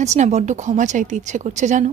আজ না বড্ড ক্ষমা চাইতে ইচ্ছে করছে জানো,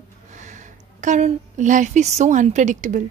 কারণ লাইফ ইজ সো আনপ্রেডিক্টেবল।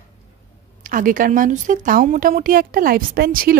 আগেকার মানুষদের তাও মোটামুটি একটা লাইফ স্প্যান ছিল,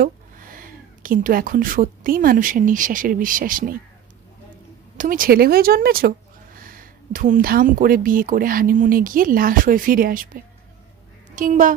কিন্তু এখন সত্যিই মানুষের নিঃশ্বাসের বিশ্বাস নেই। তুমি ছেলে হয়ে জন্মেছ, ধুমধাম করে বিয়ে করে হানিমুনে গিয়ে লাশ হয়ে ফিরে আসবে, কিংবা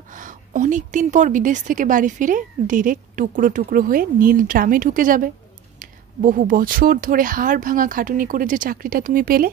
অনেক দিন পর বিদেশ থেকে বাড়ি ফিরে ডিরেক্ট টুকরো টুকরো হয়ে নীল ড্রামে ঢুকে যাবে। বহু বছর ধরে হাড় ভাঙা খাটুনি করে যে চাকরিটা তুমি পেলে,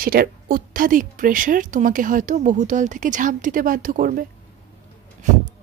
সেটার অত্যাধিক প্রেশার তোমাকে হয়তো বহুতল থেকে ঝাঁপ দিতে বাধ্য করবে।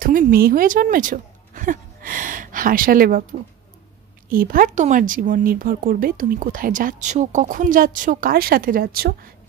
তুমি মেয়ে হয়ে জন্মেছ, হাসালে বাপু। এবার তোমার জীবন নির্ভর করবে তুমি কোথায় যাচ্ছ, কখন যাচ্ছ, কার সাথে যাচ্ছ,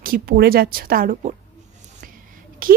কি পড়ে যাচ্ছ তার উপর। কি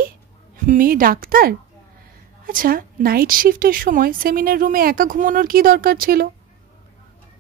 মেয়ে ডাক্তার? আচ্ছা, নাইট শিফটের সময় সেমিনার রুমে একা ঘুমানোর কি দরকার ছিল?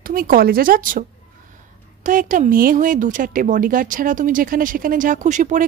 তুমি কলেজে যাচ্ছ, তাই একটা মেয়ে হয়ে 2-4টে বডিগার্ড ছাড়া তুমি যেখানে সেখানে যা খুশি পড়ে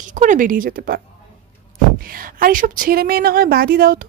কি করে বেরিয়ে যেতে পারো? আর এসব ছেলে মেয়ে না হয় বাদই দাও তো।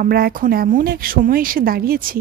আমরা এখন এমন এক সময় এসে দাঁড়িয়েছি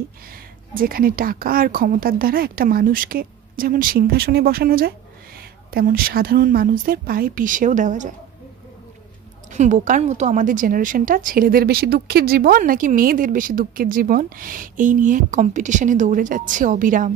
যেখানে টাকা আর ক্ষমতার দ্বারা একটা মানুষকে যেমন সিংহাসনে বসানো যায়, তেমন সাধারণ মানুষদের পায়ে পিষেও দেওয়া যায়। বোকার মতো আমাদের জেনারেশনটা ছেলেদের বেশি দুঃখের জীবন নাকি মেয়েদের বেশি দুঃখের জীবন এই নিয়ে এক কম্পিটিশনে দৌড়ে যাচ্ছে অবিরাম।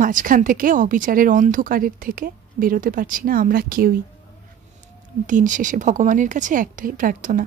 মাঝখান থেকে অবিচারের অন্ধকারের থেকে বেরোতে পারছি না আমরা কেউই। দিন শেষে ভগবানের কাছে একটাই প্রার্থনা,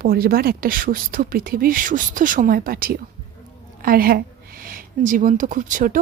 পরের বার একটা সুস্থ পৃথিবীর সুস্থ সময় পাঠিও। আর হ্যাঁ, জীবন তো খুব ছোট,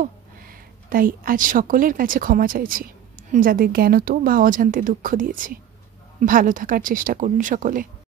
তাই আজ সকলের কাছে ক্ষমা চাইছি যাদের জ্ঞানত বা অজান্তে দুঃখ দিয়েছি। ভালো থাকার চেষ্টা করুন সকলে।